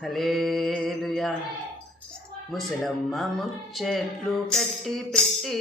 హల్లెలూయా. ముసలమ్మ ముచ్చెట్లు కట్టి పెట్టి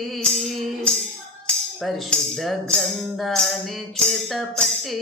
పరిశుద్ధ గ్రంథాన్ని చేత పట్టి,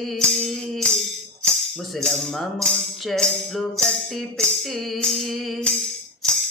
ముసలమ్మ ముచ్చెట్లు కట్టి పెట్టి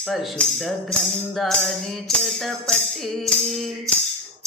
పరిశుద్ధ గ్రంథాన్ని చేత పట్టి,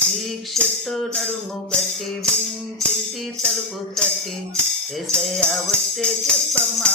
దీక్షతో నడుము కట్టి వింటింటి తలుపు తట్టి, యేసయ్య వస్తే చెప్పమ్మా,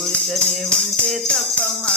ఊరికనే ఉంటే తప్పమ్మా,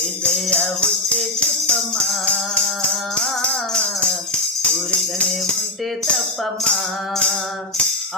యేసయ్య వస్తే చెప్పమ్మా, ఊరికనే ఉంటే తప్పమ్మా.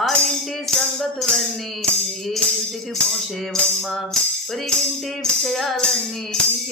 ఆ ఇంటి సంగతులన్నీ ఏ ఇంటికి మోసేవమ్మా, పొరిగింటి విషయాలన్నీ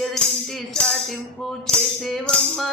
ఎదురింటి సాటింపు చేసేవమ్మా.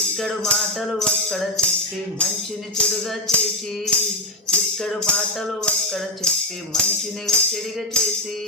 ఇక్కడ మాటలు అక్కడ చెప్పి మంచిని చెడుగా చేసి, ఇక్కడ మాటలు అక్కడ చెప్పి మంచిని చెడుగా చేసి,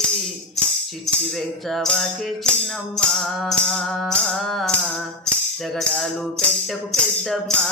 చిట్టి వేచావాకే చిన్నమ్మా, జగడాలు పెట్టకు పెద్దమ్మా,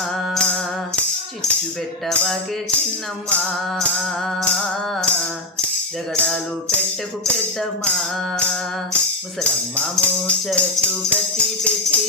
చిచ్చు పెట్టవాకే చిన్నమ్మా, జగడాలు పెట్టకు పెద్దమ్మా. ముసలమ్మ ముచ్చట్లు కట్టి పెట్టి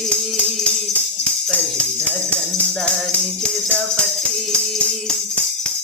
పరిశుద్ధ గ్రంథాన్ని చేత పట్టి,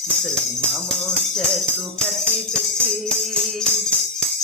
ముసలమ్మ ముచ్చట్లు కట్టి పెట్టి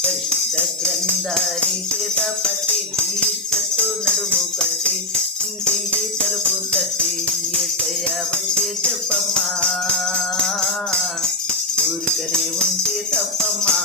పరిశుద్ధ గ్రంథాన్ని చేత పట్టి, దీక్షతో నడుము కట్టి ఇంటింటి తలుపు తట్టి, యేసయ్య వచ్చే చెప్పమ్మా, ఊరికనే ఉంటే తప్పమ్మా.